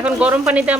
এখন গরম পানিতে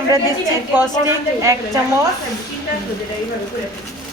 আমরা দিচ্ছি কস্টিক 1 চামচ।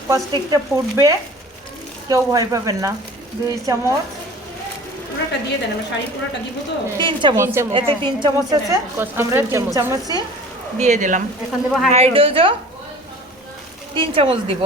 কস্টিকটা ফুটবে, কেউ ভয় পাবেন না। 2 চামচ, পুরোটা দিয়ে দেন, আমরা শাড়ি পুরোটা দিব তো। 3 চামচ, এতে 3 চামচ আছে, আমরা 3 চামচই দিয়ে দিলাম। এখন দেবো হাইড্রোজো 3 চামচ দিব।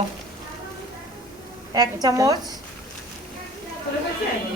1 চামচ,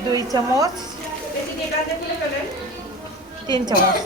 2 চামচ, 3 চামচ,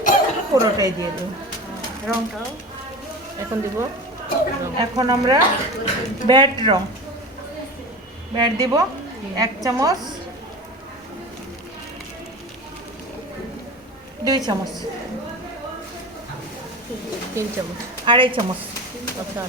পুরোটাই দিয়ে দেব। রংটাও এখন দিব। এখন আমরা ব্যাট দিব 1 চামচ, 2 চামচ, 3 চামচ, 2.5 চামচ, আচ্ছা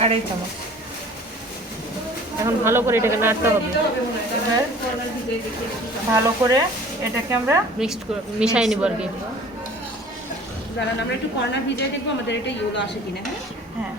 2.5 চামচ। এখন ভালো করে এটাকে নাড়তে হবে, এবার ভালো করে এটাকে আমরা মিশাই নিব আর কি। জানান আমরা একটু কর্নার ভিজিয়ে দেখবো আমাদের এটা ইয়েলো আসে কিনা। হ্যাঁ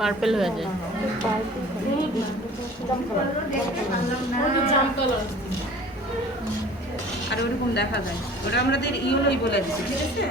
পার্পল হয়ে যায়। আর ওরকম দেখা যায়, ওটা আমাদের ইয়েলোই বলে দিচ্ছে। ঠিক আছে,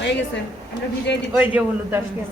হয়ে গেছে, আমরা ভিজিয়ে দিব। ওই যে হলুদ আসবে।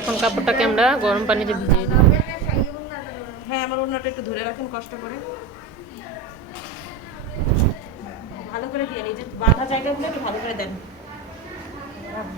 এখন কাপড়টাকে আমরা গরম পানিতে ভিজিয়ে দিই। হ্যাঁ, আমার ওনাটা একটু ধরে রাখেন কষ্ট করে, ভালো করে দিয়ে নিন, যে বাঁধা জায়গাগুলো একটু ভালো করে দেন।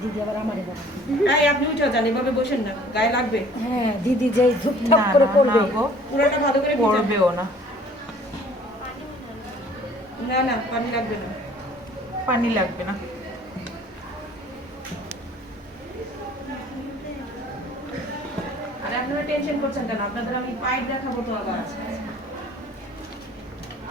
দিদি আবার আমারে বলে। তাই আপনি উঠে যান, এভাবে বসেন না, গায়ে লাগবে। হ্যাঁ, দিদি যেই ধুপধাপ করে পড়বে। পুরোটা ভালো করে পড়বেও না, না না পানি লাগবে না। পানি লাগবে না। আর আপনারা টেনশন করছেন কেন? আপনাদের আমি পাইপ দেখাবো তো আবার।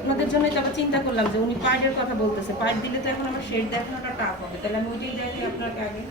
আপনাদের জন্যই তো আবার চিন্তা করলাম যে উনি পাইপের কথা বলতেছে। পাইপ দিলে তো এখন আমার শেড দেখানোটা টাফ হবে, তাহলে আমি ওইটাই দেখি আপনাকে আগে।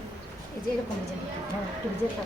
এই যে এরকম যে হ্যাঁ, একটু যেটা